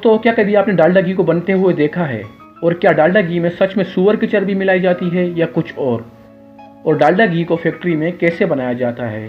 दोस्तों, क्या कभी आपने डालडा घी को बनते हुए देखा है? और क्या डालडा घी में सच में सूअर की चर्बी मिलाई जाती है या कुछ और डालडा घी को फैक्ट्री में कैसे बनाया जाता है?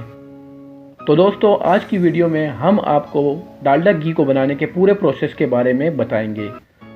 तो दोस्तों, आज की वीडियो में हम आपको डालडा घी को बनाने के पूरे प्रोसेस के बारे में बताएंगे।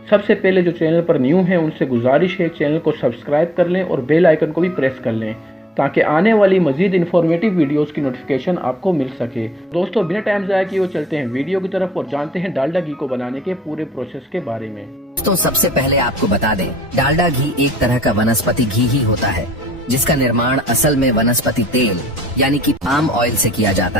सबसे पहले जो चैनल पर न्यू हैं उनसे गुजारिश है चैनल को सब्सक्राइब कर लें और बेल आइकन को भी प्रेस कर लें ताकि आने वाली मजीद इन्फॉर्मेटिव वीडियोस की नोटिफिकेशन आपको मिल सके। दोस्तों, बिना टाइम ज़ाया किए चलते हैं वीडियो की तरफ और जानते हैं डालडा घी को बनाने के पूरे प्रोसेस के बारे में। तो सबसे पहले आपको बता दें, डालडा घी एक तरह का वनस्पति घी ही होता है जिसका निर्माण असल में वनस्पति तेल यानी कि पाम ऑयल से किया जाता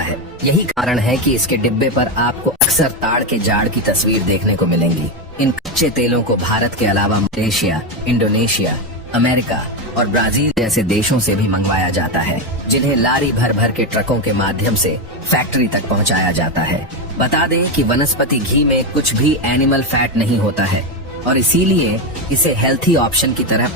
है। यही कारण है कि इसके डिब्बे पर आपको अक्सर ताड़ के जाड़ की तस्वीर देखने को मिलेंगी। इन कच्चे तेलों को भारत के अलावा मलेशिया, इंडोनेशिया, अमेरिका और ब्राजील जैसे देशों से भी मंगवाया जाता है, जिन्हें लारी भर भर के ट्रकों के माध्यम से फैक्ट्री तक पहुंचाया जाता है। बता दें कि वनस्पति घी में कुछ भी एनिमल फैट नहीं होता है और इसीलिए इसे हेल्थी ऑप्शन की तरह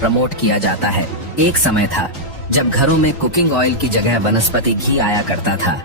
प्रमोट किया जाता है। एक समय था जब घरों में कुकिंग ऑयल की जगह वनस्पति घी आया करता था।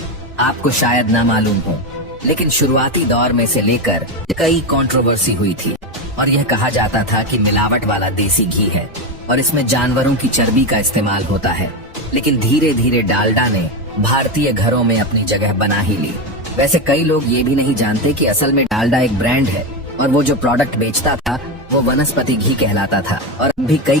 आपको शायद ना मालूम हो, लेकिन शुरुआती दौर में से लेकर कई कंट्रोवर्सी हुई थी और यह कहा जाता था कि मिलावट वाला देसी घी है और इसमें जानवरों की चर्बी का इस्तेमाल होता है। लेकिन धीरे धीरे डालडा ने भारतीय घरों में अपनी जगह बना ही ली। वैसे कई लोग ये भी नहीं जानते कि असल में डालडा एक ब्रांड है और वो जो प्रोडक्ट बेचता था वो वनस्पति घी कहलाता था और अब भी कई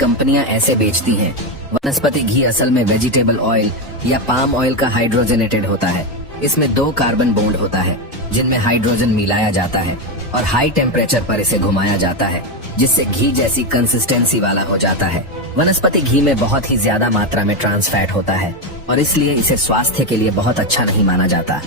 कंपनियां ऐसे बेचती हैं। वनस्पति घी असल में वेजिटेबल ऑयल या पाम ऑयल का हाइड्रोजनेटेड होता है। इसमें 2 कार्बन बॉन्ड होता है जिनमें हाइड्रोजन मिलाया जाता है और हाई टेम्परेचर पर इसे घुमाया जाता है, जिससे घी जैसी कंसिस्टेंसी वाला हो जाता है। वनस्पति घी में बहुत ही ज्यादा मात्रा में ट्रांस फैट होता है और इसलिए इसे स्वास्थ्य के लिए बहुत अच्छा नहीं माना जाता।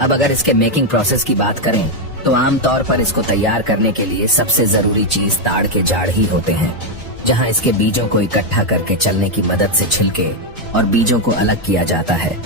अब अगर इसके मेकिंग प्रोसेस की बात करें तो आमतौर पर इसको तैयार करने के लिए सबसे जरूरी चीज ताड़ के जाड़ ही होते हैं, जहां इसके बीजों को इकट्ठा करके चलने की मदद से छिलके और बीजों को अलग किया जाता है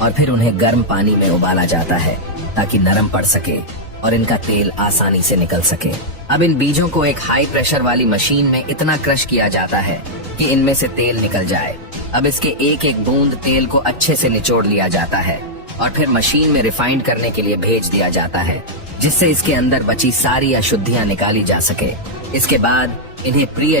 और फिर उन्हें गर्म पानी में उबाला जाता है ताकि नरम पड़ सके और इनका तेल आसानी से निकल सके। अब इन बीजों को एक हाई प्रेशर वाली मशीन में इतना क्रश किया जाता है कि इनमें से तेल निकल जाए। अब इसके एक एक बूंद तेल को अच्छे से निचोड़ लिया जाता है और फिर मशीन में रिफाइंड करने के लिए भेज दिया जाता है, जिससे इसके अंदर बची सारी अशुद्धियां निकाली जा सके। इसके बाद इन्हें प्री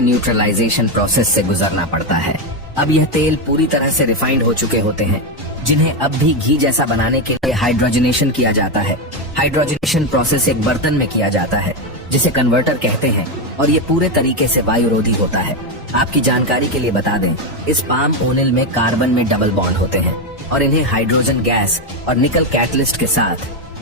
न्यूट्रलाइजेशन प्रोसेस से गुजरना पड़ता है। अब यह तेल पूरी तरह से रिफाइंड हो चुके होते हैं, जिन्हें अब भी घी जैसा बनाने के लिए हाइड्रोजनेशन किया जाता है। हाइड्रोजनेशन प्रोसेस एक बर्तन में किया जाता है जिसे कन्वर्टर कहते हैं और ये पूरे तरीके से वायुरोधी होता है। आपकी जानकारी के लिए बता दें, इस पाम ओनिल में कार्बन में डबल बॉन्ड होते हैं और इन्हें हाइड्रोजन गैस और निकल कैटलिस्ट के साथ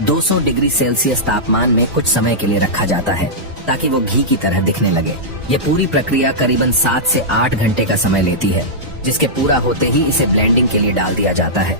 200 डिग्री सेल्सियस तापमान में कुछ समय के लिए रखा जाता है ताकि वो घी की तरह दिखने लगे। ये पूरी प्रक्रिया करीबन 7 से 8 घंटे का समय लेती है, जिसके पूरा होते ही इसे ब्लेंडिंग के लिए डाल दिया जाता है।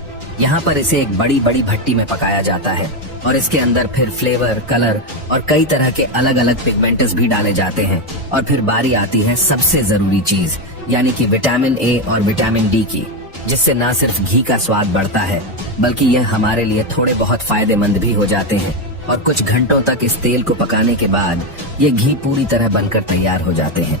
यहाँ पर इसे एक बड़ी बड़ी भट्टी में पकाया जाता है और इसके अंदर फिर फ्लेवर, कलर और कई तरह के अलग अलग पिगमेंट्स भी डाले जाते हैं। और फिर बारी आती है सबसे जरूरी चीज यानी कि विटामिन ए और विटामिन डी की, जिससे न सिर्फ घी का स्वाद बढ़ता है बल्कि यह हमारे लिए थोड़े बहुत फायदेमंद भी हो जाते हैं। और कुछ घंटों तक इस तेल को पकाने के बाद ये घी पूरी तरह बनकर तैयार हो जाते हैं।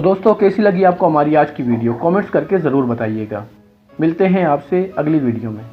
दोस्तों, कैसी लगी आपको हमारी आज की वीडियो? कमेंट्स करके ज़रूर बताइएगा। मिलते हैं आपसे अगली वीडियो में।